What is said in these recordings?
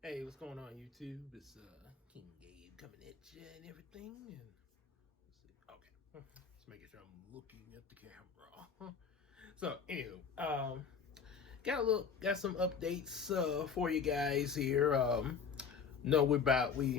Hey, what's going on, YouTube? It's King Gabe coming at you and everything. And let's see. Okay, just making sure I'm looking at the camera. So, anywho, got some updates for you guys here. Know the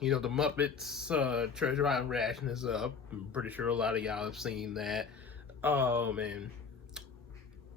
Muppets Treasure Island reaction is up. I'm pretty sure a lot of y'all have seen that. And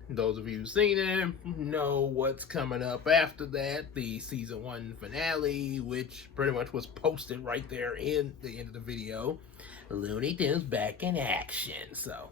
those of you who've seen it know what's coming up after that. The season 1 finale, which pretty much was posted right there in the end of the video. Looney Tunes back in action. So,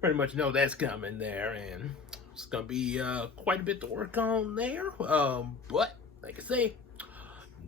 pretty much know that's coming there. And it's going to be quite a bit to work on there. But, like I say,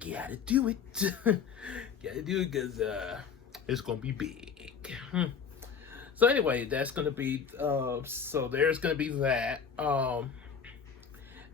gotta do it. Gotta do it because it's going to be big. So anyway, that's gonna be so there's gonna be that.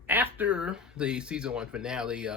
After the season 1 finale,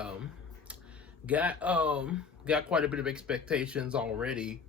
got quite a bit of expectations already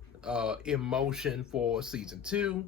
in motion for season 2.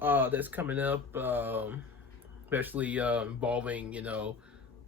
That's coming up, especially involving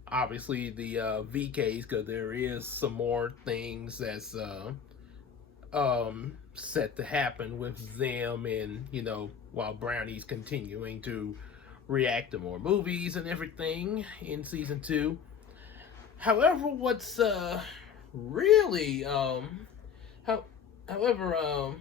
obviously the VKs, because there is some more things that's set to happen with them, and while Brownie's continuing to react to more movies and everything in season 2. However, really how however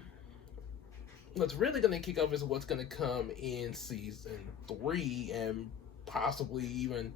what's really going to kick off is what's going to come in season 3, and possibly even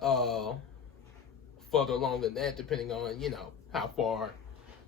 further along than that, depending on how far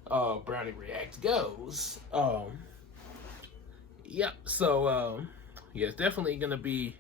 Brownie Reacts goes. Yep. So yeah, it's definitely gonna be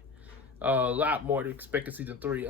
a lot more to expect in season 3.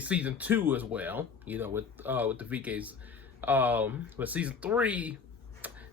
Season 2 as well. With the VKs. But season 3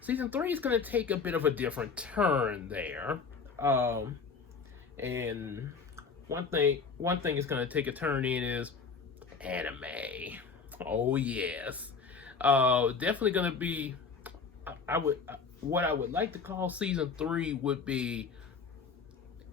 is gonna take a bit of a different turn there. And one thing is gonna take a turn in is anime. Oh yes. Definitely gonna be. What I would like to call season 3 would be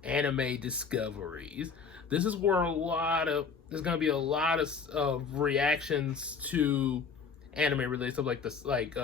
anime discoveries. This is where there's gonna be a lot of reactions to anime related stuff like this, like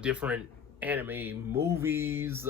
different anime movies,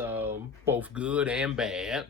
both good and bad.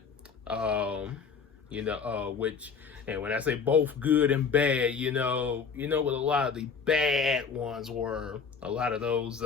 Which, and when I say both good and bad, what a lot of the bad ones were. A lot of those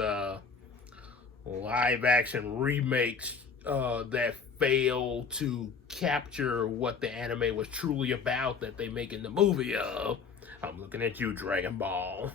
live action remakes that fail to capture what the anime was truly about that they make in the movie of. I'm looking at you, Dragon Ball.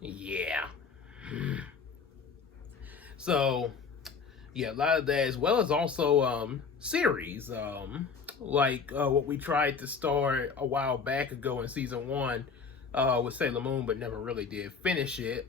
Yeah. So, yeah, a lot of that, as well as also series. Like what we tried to start a while back ago in season 1 with Sailor Moon, but never really did finish it.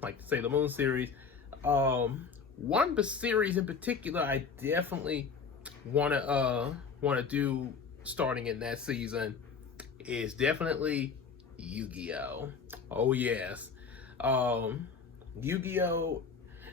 Like the Sailor Moon series. One series in particular I definitely wanna do starting in that season is definitely Yu-Gi-Oh. Oh yes. Yu-Gi-Oh,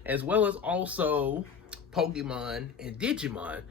as well as also Pokemon and Digimon.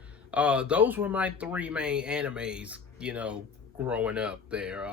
Those were my 3 main animes, growing up there.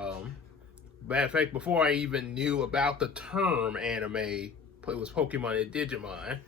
Matter of fact, before I even knew about the term anime, it was Pokemon and Digimon.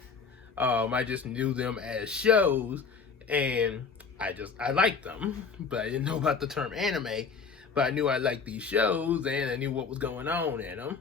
I just knew them as shows, and I liked them, but I didn't know about the term anime. But I knew I liked these shows, and I knew what was going on in them.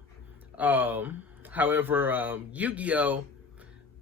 However, Yu-Gi-Oh,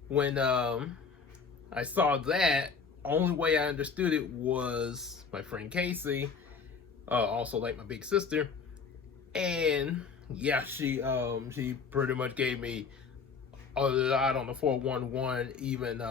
when I saw that, only way I understood it was my friend Casey, also like my big sister, and yeah, she pretty much gave me a lot on the 411, even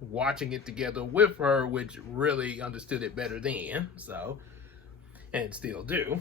watching it together with her, which really understood it better then. So, and still do.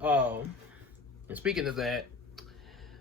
And speaking of that,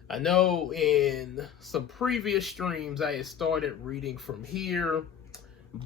I know in some previous streams I had started reading from here,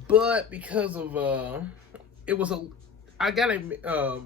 but because of it was a I got a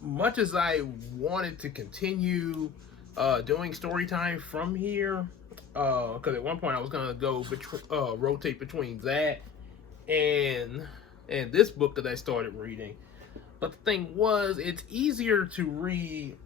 much as I wanted to continue doing story time from here, because at one point I was gonna go rotate between that and this book that I started reading. But the thing was, it's easier to read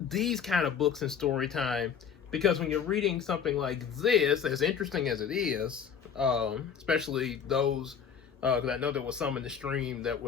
these kind of books in story time because when you're reading something like this, as interesting as it is, especially those, because I know there was some in the stream that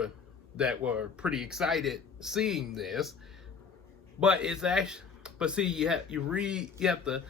were pretty excited seeing this, but it's actually, but see, you have to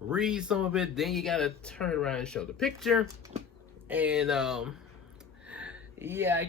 read some of it, then you gotta turn around and show the picture, and yeah,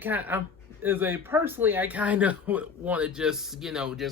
as a personally, I kind of want to just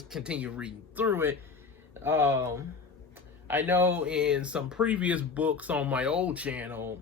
continue reading through it. I know in some previous books on my old channel,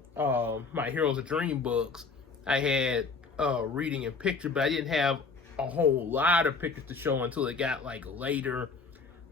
my Heroes of Dream books, I had reading in picture, but I didn't have a whole lot of pictures to show until it got like later,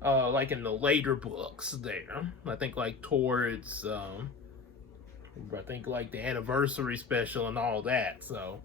like in the later books there. I think like towards, I think like the anniversary special and all that. So,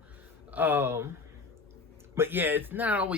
but yeah, it's not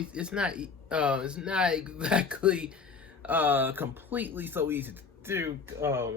exactly completely so easy to do,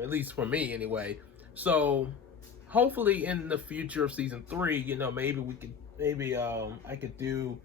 at least for me anyway. So hopefully in the future of season 3, maybe I could do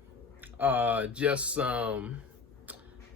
just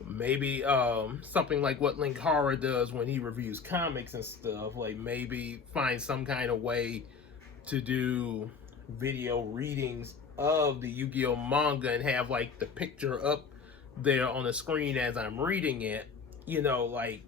maybe something like what Link Horror does when he reviews comics and stuff, like maybe find some kind of way to do video readings of the Yu-Gi-Oh manga and have like the picture up there on the screen as I'm reading it, like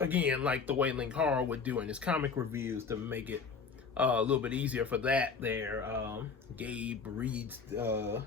again, like the way Link Horror would do in his comic reviews to make it a little bit easier for that there. Gabe reads the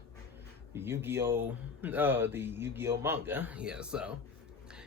Yu-Gi-Oh manga, yeah, so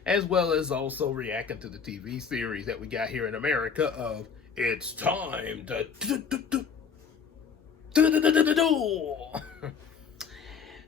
as well as also reacting to the TV series that we got here in America of It's Time to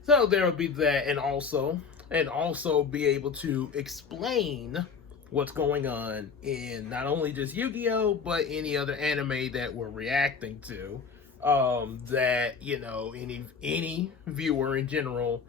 so there will be that, and also be able to explain what's going on in not only just Yu-Gi-Oh, but any other anime that we're reacting to. That any viewer in general,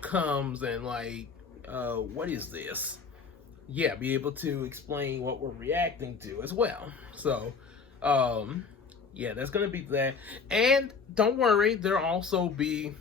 comes and like, what is this? Yeah, be able to explain what we're reacting to as well. So, yeah, that's gonna be that. And don't worry, there'll also be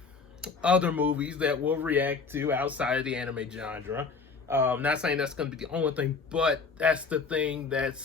other movies that we'll react to outside of the anime genre. Not saying that's going to be the only thing, but that's the thing that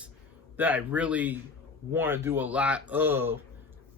I really want to do a lot of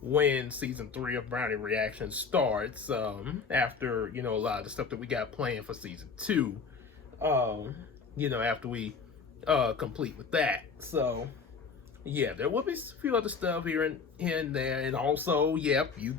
when season 3 of Brownie Reaction starts. After a lot of the stuff that we got planned for season 2. After we complete with that. So yeah, there will be a few other stuff here and there, and also, yep, you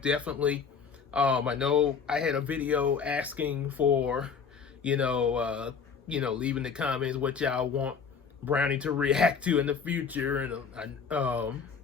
definitely. I know I had a video asking for, leaving the comments what y'all want Brownie to react to in the future and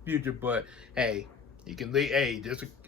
future. But hey, you can leave. Hey,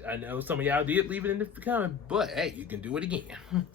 I know some of y'all did leave it in the comment, but hey, you can do it again.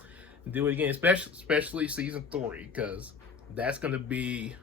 Do it again, especially season 3, because that's gonna be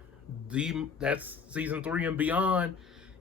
that's season 3 and beyond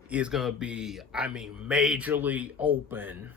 is gonna be, majorly open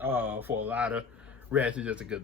for a lot of residents, because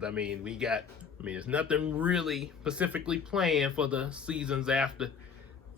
there's nothing really specifically planned for the seasons after,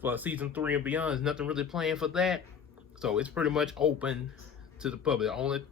for season 3 and beyond. There's nothing really planned for that, so it's pretty much open to the public. The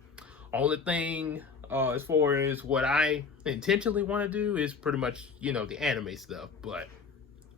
only thing as far as what I intentionally want to do is pretty much the anime stuff, but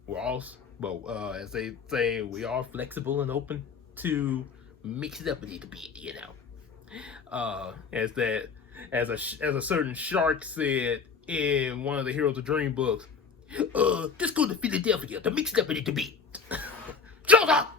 we're also, as they say, we are flexible and open to mix it up a little bit, as a certain shark said in one of the Heroes of Dream books, just go to Philadelphia to mix it up a little bit. Shut up!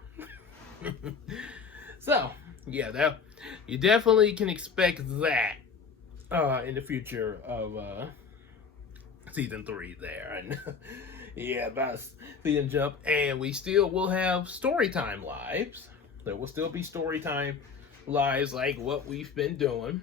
So, yeah, that you definitely can expect that in the future of season 3 there. And yeah, about season jump, and we still will have Storytime lives. There will still be Storytime lives like what we've been doing.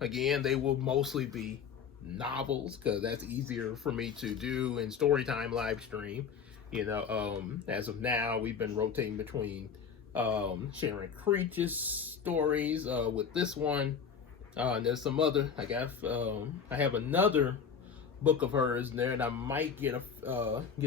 Again, they will mostly be novels because that's easier for me to do in Storytime live stream. As of now, we've been rotating between sharing Creature's stories with this one. And there's some other, I have another book of hers there, and I might get a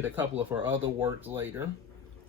couple of her other works later,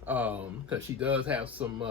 because she does have some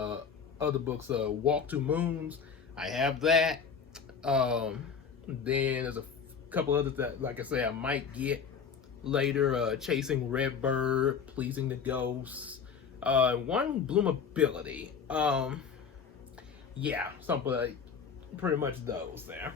other books. Walk to Moons, I have that. Then there's couple others that, like I say, I might get later. Chasing Redbird, Pleasing the Ghosts, one Bloomability. Yeah, something like pretty much those there.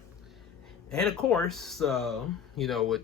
And of course, with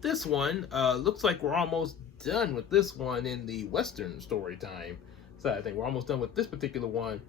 this one, looks like we're almost done with this one in the Western story time. So I think we're almost done with this particular one.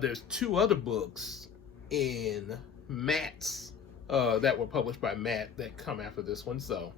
There's two other books in Matt's that were published by Matt that come after this one, so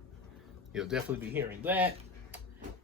you'll definitely be hearing that,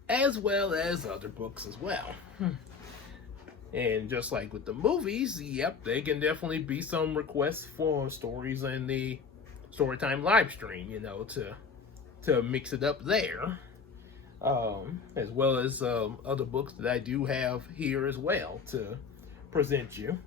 as well as other books as well. And just like with the movies, yep, they can definitely be some requests for stories in the Storytime live stream, to mix it up there. As well as other books that I do have here as well to present you.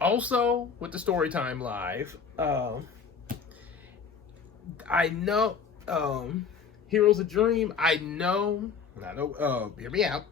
Also, with the Storytime Live, I know Heroes of Dream, hear me out.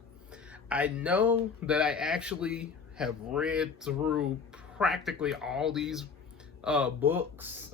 I know that I actually have read through practically all these books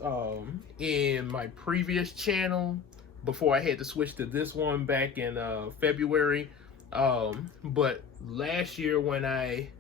in my previous channel before I had to switch to this one back in February. But last year when I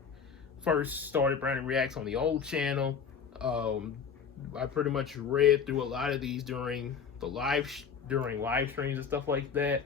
first started Brownie Reacts on the old channel, I pretty much read through a lot of these during live streams and stuff like that.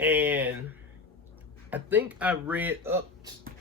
And I think I read up,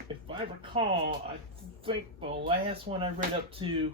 if I recall, I think the last one I read up to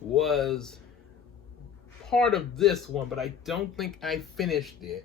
was part of this one, but I don't think I finished it.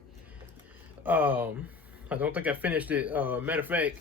Matter of fact,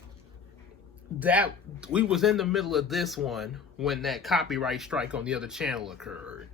that we was in the middle of this one when that copyright strike on the other channel occurred.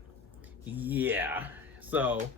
Yeah. So,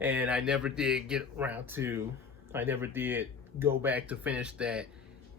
and I never did go back to finish that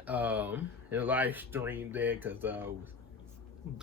in a live stream there because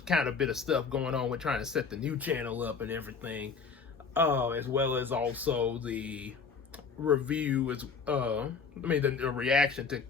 kind of a bit of stuff going on with trying to set the new channel up and everything, as well as also the review the reaction to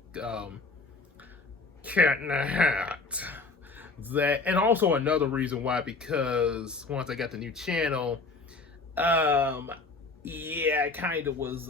Cat in the Hat. That, and also another reason why, because once I got the new channel, I kind of was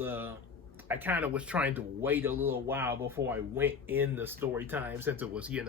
trying to wait a little while before I went in the story time, since it was, again,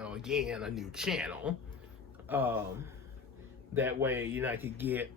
a new channel. That way, I could get,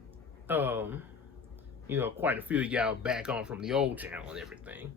quite a few of y'all back on from the old channel and everything.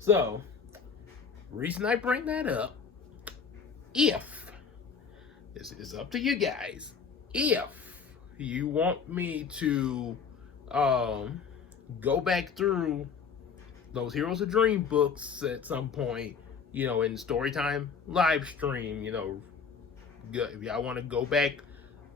So, reason I bring that up, if, this is up to you guys, if you want me to, go back through those Heroes of Dream books at some point, in Storytime live stream, if y'all want to go back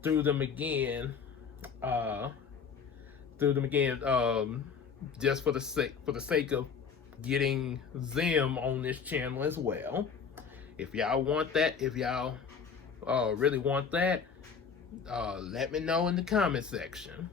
through them again, just for the sake of getting them on this channel as well. If y'all want that, if y'all really want that, let me know in the comment section.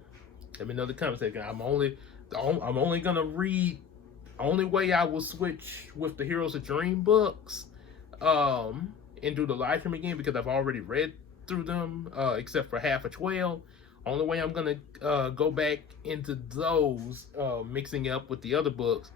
I'm only gonna read. Only way I will switch with the Heroes of Dream books and do the live stream again, because I've already read through them, except for half of 12. Only way I'm gonna go back into those, mixing up with the other books,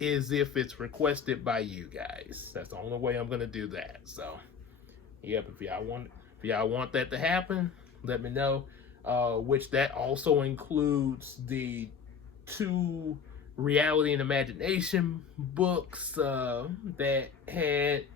is if it's requested by you guys. That's the only way I'm gonna do that. So, yep, if y'all want that to happen, let me know. Which that also includes the 2 Reality and Imagination books that had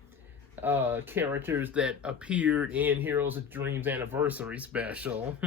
characters that appeared in Heroes of Dreams Anniversary Special.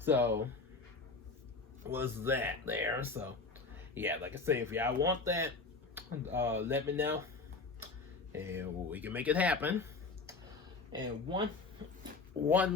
So, was that there. So, yeah, like I say, if y'all want that, let me know, and we can make it happen. And one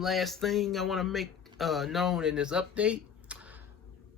last thing I want to make known in this update: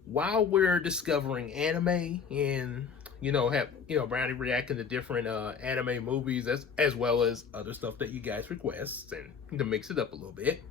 while we're discovering anime and Brownie reacting to different anime movies as well as other stuff that you guys request, and to mix it up a little bit,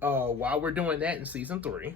while we're doing that in season 3,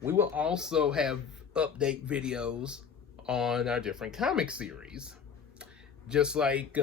we will also have update videos on our different comic series, just like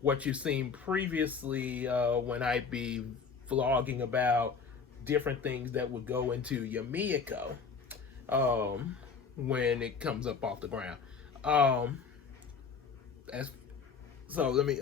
what you've seen previously when I'd be vlogging about different things that would go into Yamiyako. when it comes up off the ground. Um, as so, let me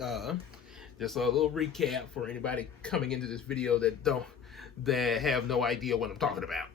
just a little recap for anybody coming into this video that have no idea what I'm talking about.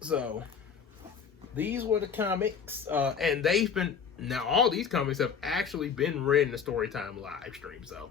So these were the comics, and now all these comics have actually been read in the Storytime live stream. So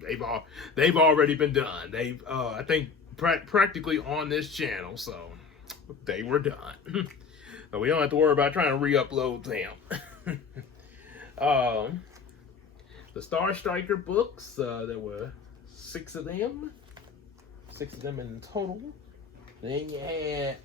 they've already been done. They've I think practically on this channel, so they were done. So we don't have to worry about trying to re-upload them. The Star Striker books, there were 6 of them in total. Then you had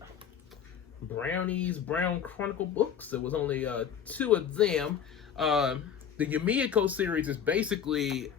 Brownie's Brown Chronicle books. There was only 2 of them. The Yumiko series is basically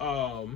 a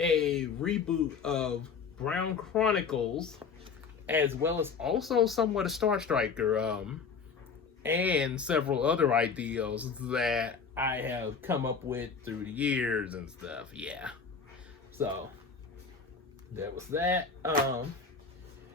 reboot of Brown Chronicles, as well as also somewhat a Star Striker, and several other ideals that I have come up with through the years and stuff. Yeah. So that was that.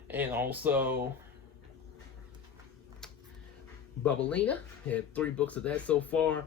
And also Bubblina had 3 books of that so far.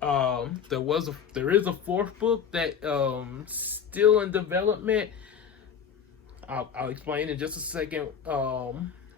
There is a 4th book that still in development. I'll explain in just a second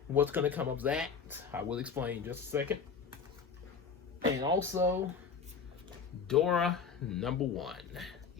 what's going to come of that. I will explain in just a second. And also Dora #1.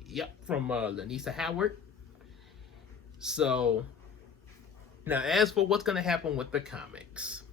Yep, from Lanisa Howard. So now, as for what's going to happen with the comics,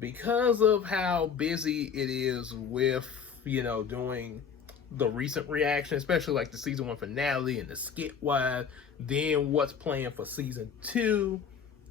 because of how busy it is with doing the recent reaction, especially like the season 1 finale and the skit wise, then what's planned for season 2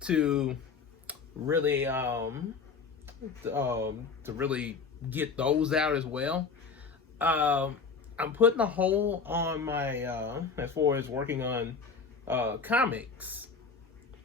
to really get those out as well. I'm putting a hold on my as far as working on comics,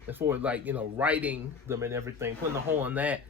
as far as writing them and everything, putting a hold on that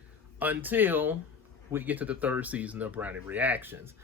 until we get to the 3rd season of Brownie Reactions.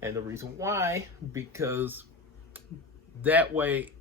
And the reason why, because that way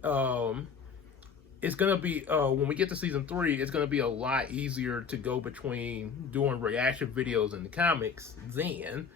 it's gonna be when we get to season 3, it's gonna be a lot easier to go between doing reaction videos in the comics then.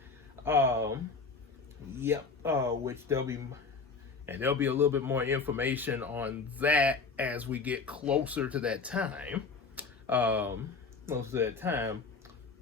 Which there'll be a little bit more information on that as we get closer to that time.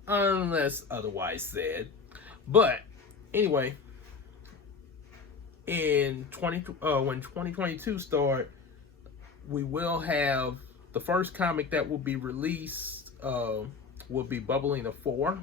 Unless otherwise said. But anyway, when 2022 start, we will have the first comic that will be released will be Bubblina 4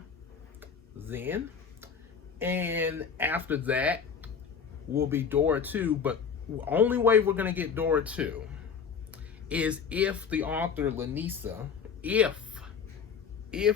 then, and after that will be Dora 2. But the only way we're going to get Dora 2 is if the author Lanisa, if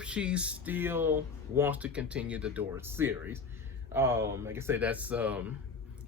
she still wants to continue the Dora series. Like I say, that's so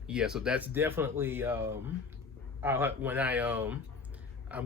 that's definitely I'm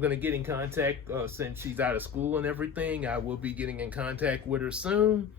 gonna get in contact since she's out of school and everything. I will be getting in contact with her soon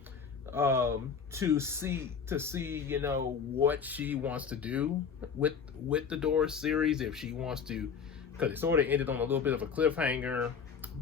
to see what she wants to do with the Dora series, if she wants to, because it sort of ended on a little bit of a cliffhanger.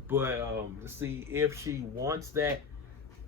But to see if she wants that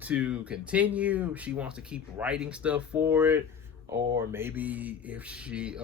to continue, if she wants to keep writing stuff for it, or maybe if she's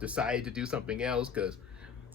decided to do something else. Because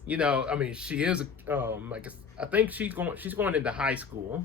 she is I think she's going into high school.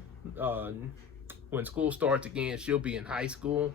When school starts again, she'll be in high school.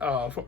Should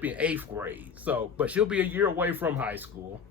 be in 8th grade. So, but she'll be a year away from high school.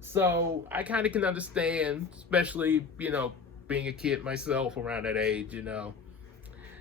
So I kind of can understand, especially, being a kid myself around that age,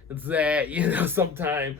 that, sometimes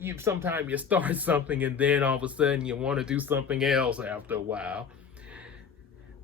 you start something and then all of a sudden you want to do something else after a while,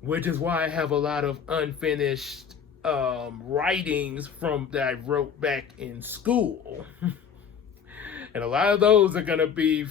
which is why I have a lot of unfinished writings that I wrote back in school. And a lot of those are going to be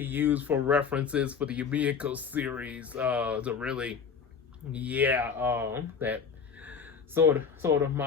used for references for the Yumiko series, to really, that sort of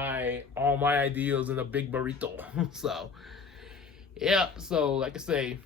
all my ideas in a big burrito. So like I say,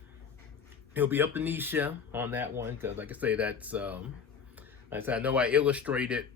it'll be up to Nisha on that one, because like I say, that's I know I illustrated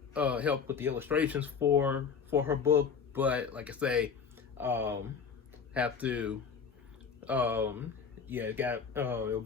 help with the illustrations for her book, but like I say, have to it'll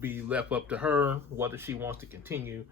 be left up to her whether she wants to continue,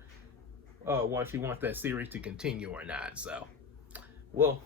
whether she wants that series to continue or not. So, well,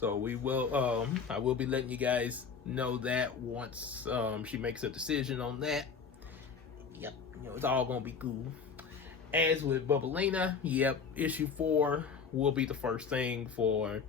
so we will. I will be letting you guys know that once she makes a decision on that. Yep, it's all gonna be cool. As with Bubblina, yep, issue 4 will be the first thing for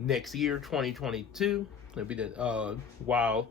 next year, 2022. It'll be the while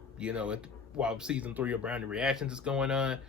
season 3 of Brownie Reactions is going on,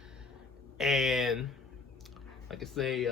and like I say,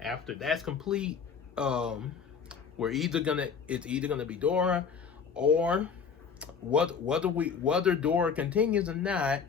after that's complete, it's either gonna be Dora, or whether Dora continues or not,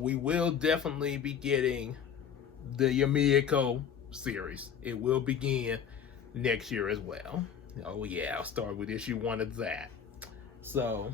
we will definitely be getting the Yumiko series. It will begin next year as well. Oh yeah, I'll start with issue 1 of that. So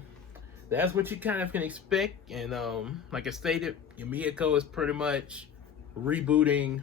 that's what you kind of can expect. And like I stated, Yumiko is pretty much rebooting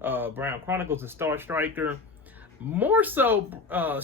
Brown Chronicles and Star Striker. More so, well,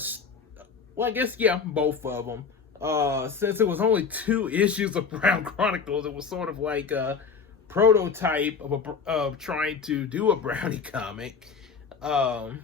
I guess, yeah, both of them. Since it was only 2 issues of Brown Chronicles, it was sort of like a prototype of trying to do a Brownie comic. And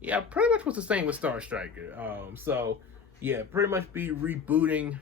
yeah, pretty much was the same with Star Striker. So yeah, pretty much be rebooting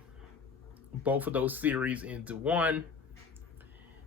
both of those series into one.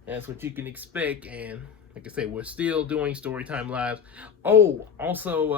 That's what you can expect. And like I said, we're still doing Storytime Lives. Oh, also,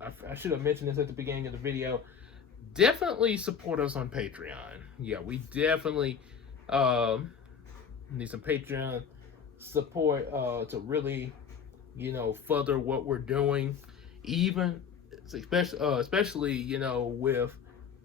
I should have mentioned this at the beginning of the video. Definitely support us on Patreon. Yeah, we definitely need some Patreon support to really, further what we're doing. Even, especially, with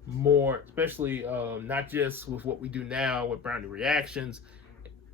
more, especially not just with what we do now with Brownie Reactions,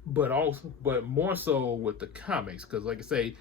but more so with the comics. Because like I say,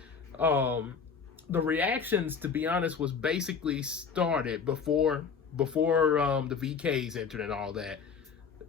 the reactions, to be honest, was basically started before the VKs entered and all that.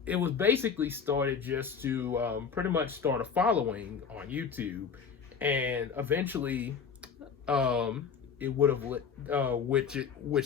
It was basically started just to pretty much start a following on YouTube, and eventually it would have which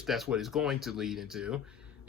that's what it's going to lead into.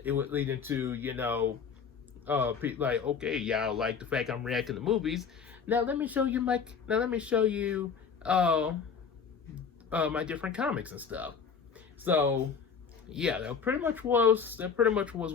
It would lead into, like, okay, y'all like the fact I'm reacting to movies. Now let me show you my different comics and stuff. So yeah, that pretty much was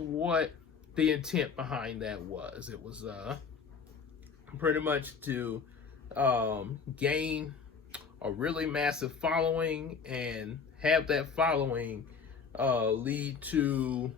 what the intent behind that was. It was pretty much to gain a really massive following and have that following lead to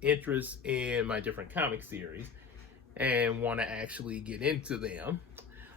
interest in my different comic series and want to actually get into them.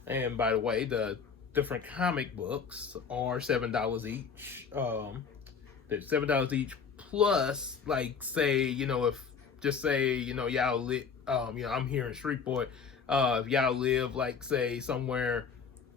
And by the way, the different comic books are $7 each. They're $7 each plus, like, say, if just say, y'all live, I'm here in Shreveport. If y'all live, like, say, somewhere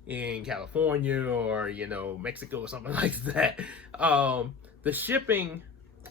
in California or, Mexico or something like that, the shipping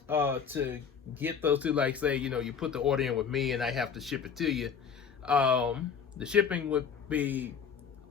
to get those two, like, say, you put the order in with me and I have to ship it to you, the shipping would be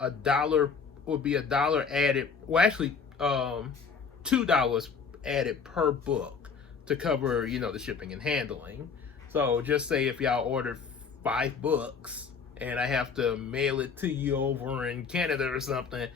$1 added. Well, actually, $2 added per book to cover, the shipping and handling. So just say if y'all ordered 5 books and I have to mail it to you over in Canada or something,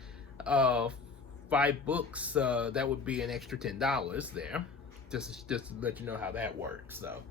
5 books, that would be an extra $10 there. Just to let you know how that works. So,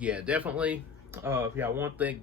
yeah, definitely. If y'all want to,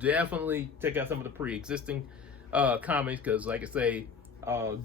definitely check out some of the pre-existing comics, because, like I say,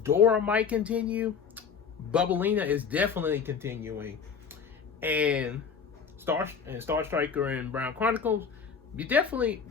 Dora might continue. Bubblina is definitely continuing, and Star Striker and Brown Chronicles, you definitely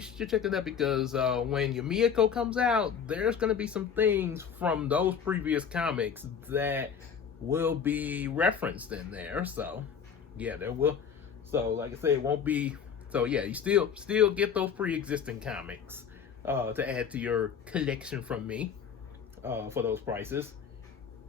should check it out, because when Yumiko comes out, there's going to be some things from those previous comics that will be referenced in there. So yeah, there will. So like I say, it won't be. So yeah, you still get those pre-existing comics to add to your collection from me for those prices.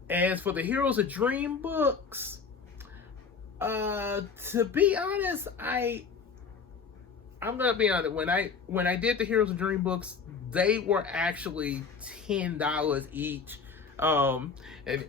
As for the Heroes of Dream books, to be honest, I I'm gonna be honest. When I did the Heroes of Dream books, they were actually $10 each. And I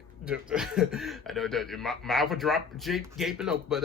know that my mouth would drop gaping open, but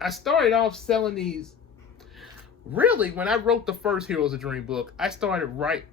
I started off selling these. Really, when I wrote the first Heroes of Dream book, I started right.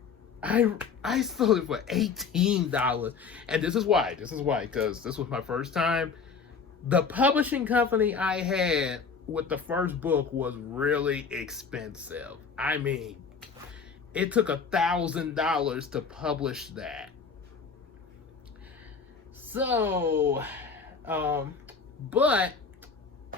I sold it for $18, and this is why. Because this was my first time. The publishing company I had with the first book was really expensive. I mean, it took $1,000 to publish that. So, but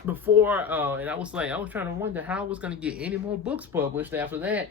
before, and I was trying to wonder how I was going to get any more books published after that.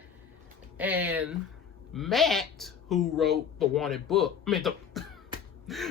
And Matt, who wrote the Wanted book,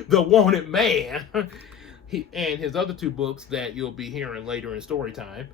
the Wanted Man, and his other two books that you'll be hearing later in story time.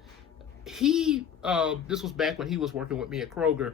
This was back when he was working with me at Kroger.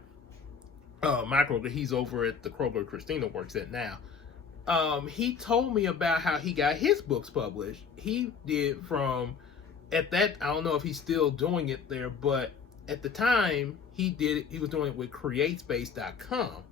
My Kroger, he's over at the Kroger Christina works at now. He told me about how he got his books published. He did at that, I don't know if he's still doing it there, but at the time he was doing it with CreateSpace.com.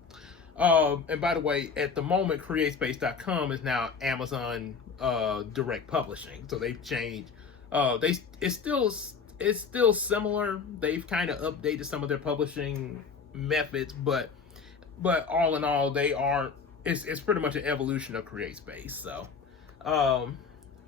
And by the way, at the moment, CreateSpace.com is now Amazon Direct Publishing. So they've changed. It's still similar. They've kind of updated some of their publishing methods, but all in all, it's pretty much an evolution of CreateSpace. So,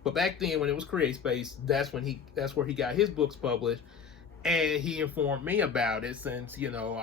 but back then when it was CreateSpace, that's where he got his books published. And he informed me about it since he knew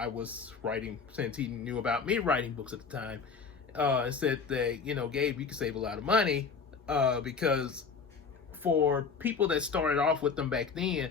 about me writing books at the time, and said that, Gabe, you can save a lot of money, because for people that started off with them back then,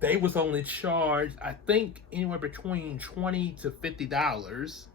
they was only charged, I think, anywhere between $20 to $50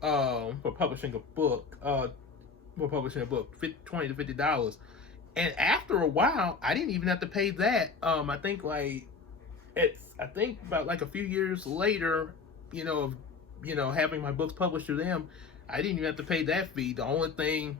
for publishing a book. $20 to $50, and after a while, I didn't even have to pay that. I think about like a few years later, having my books published through them, I didn't even have to pay that fee. The only thing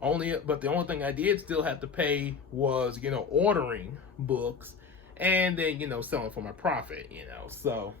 I did still have to pay was, ordering books and then, selling for my profit, so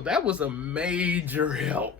that was a major help.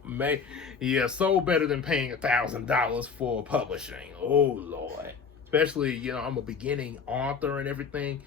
So better than paying $1,000 for publishing. Oh Lord. Especially, I'm a beginning author and everything.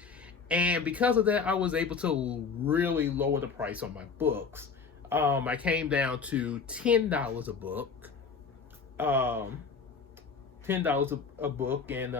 And because of that, I was able to really lower the price on my books. I came down to $10 a book. $10 a book, and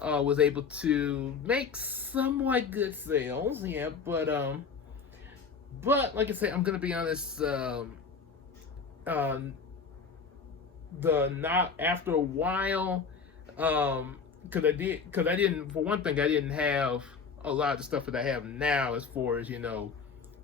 was able to make somewhat good sales. Yeah, but like I said, I'm gonna be honest. After a while, because I didn't, for one thing, I didn't have a lot of the stuff that I have now, as far as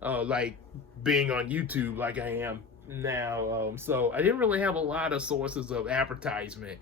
like being on YouTube like I am now. So I didn't really have a lot of sources of advertisement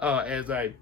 as I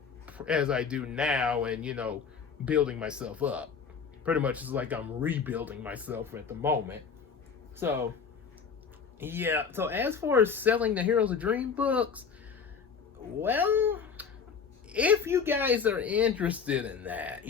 do now, and building myself up. Pretty much it's like I'm rebuilding myself at the moment. So yeah. So as far as selling the Heroes of Dream books, well, if you guys are interested in that,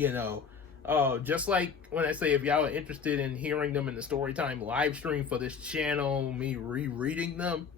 just like when I say, if y'all are interested in hearing them in the Storytime live stream for this channel, me rereading them,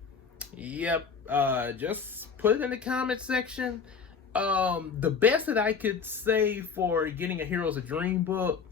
yep, just put it in the comment section. The best that I could say for getting a Heroes of Dream book,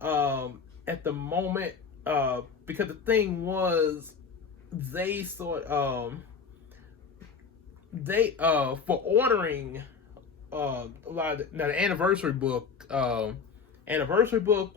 at the moment, because the thing was, they for ordering a lot of the anniversary book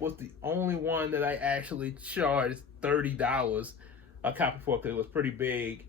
was the only one that I actually charged $30 a copy for, because it was pretty big.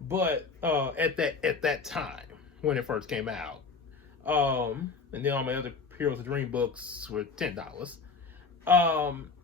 But at that time when it first came out, and then all my other Heroes of Dream books were $10.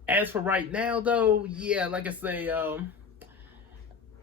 As for right now, though, yeah, like I say,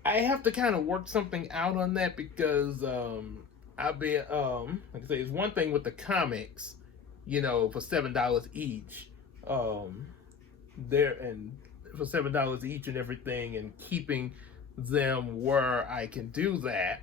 I have to kind of work something out on that, because I've been like I say, it's one thing with the comics, for $7 each, there, and for $7 each and everything, and keeping them where I can do that,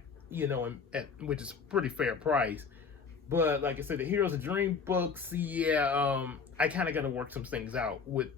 which is a pretty fair price. But like I said, the Heroes of Dream books, yeah, I kind of got to work some things out with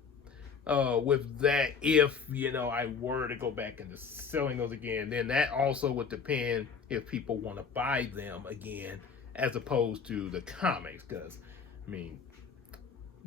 with that, if I were to go back into selling those again, then that also would depend if people want to buy them again, as opposed to the comics. Because I mean,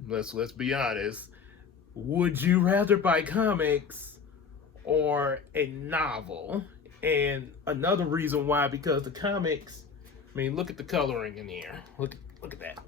let's be honest. Would you rather buy comics or a novel? And another reason why, because the comics, I mean, look at the coloring in here. Look at that.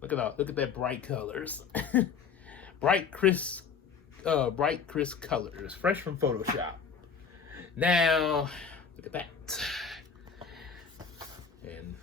Look at that bright colors. bright crisp colors, fresh from Photoshop. Now, look at that. And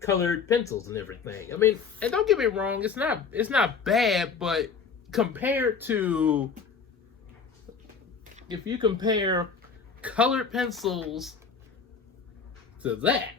colored pencils and everything. I mean, and don't get me wrong, it's not bad, but compared to, if you compare colored pencils to that,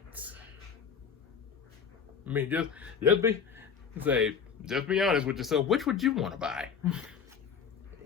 I mean, just be honest with yourself. Which would you want to buy?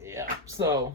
Yeah. So,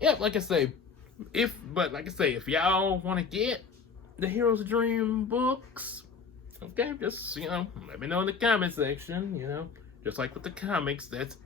yeah, like I say, if y'all want to get the Hero's Dream books, okay, just let me know in the comment section. Just like with the comics, that's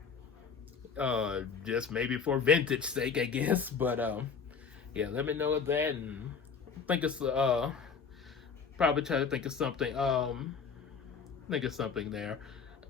just maybe for vintage sake, I guess. But yeah, let me know of that, and think it's probably try to think of something. Think of something there,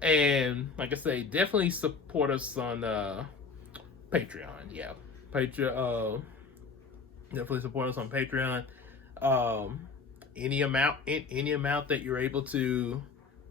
and like I say, definitely support us on Patreon. Yeah, Patreon. Definitely support us on Patreon. Any amount that you're able to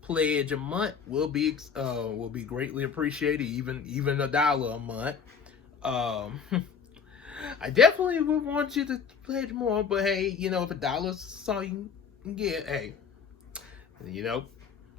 pledge a month will be greatly appreciated. Even $1 a month. I definitely would want you to pledge more, but hey, if $1's all you can get, hey,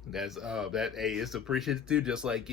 that's that it's appreciated too. Just like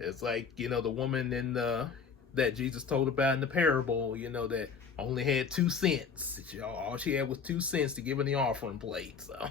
it's like the woman in that Jesus told about in the parable, that only had 2 cents. All she had was 2 cents to give in the offering plate. So,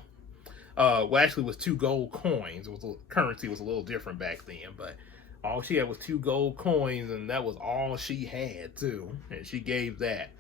well, actually, it was 2 gold coins. Currency was a little different back then, but all she had was 2 gold coins, and that was all she had too. And she gave that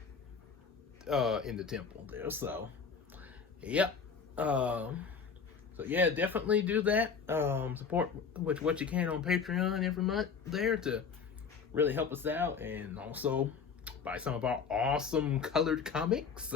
in the temple there. So, yep. So yeah, definitely do that. Support with what you can on Patreon every month there to really help us out, and also buy some of our awesome colored comics.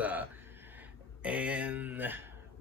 And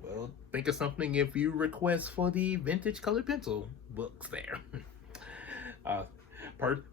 well, think of something if you request for the vintage colored pencil books there.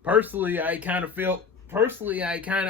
Personally, I kind of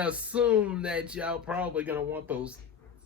assumed that y'all probably gonna want those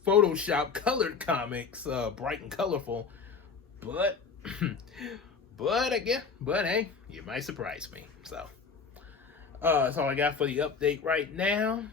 Photoshop colored comics, bright and colorful. But hey, you might surprise me. So that's all I got for the update right now.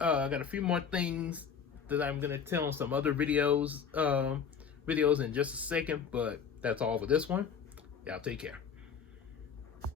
I got a few more things that I'm gonna tell in some other videos in just a second, but that's all for this one. Y'all take care.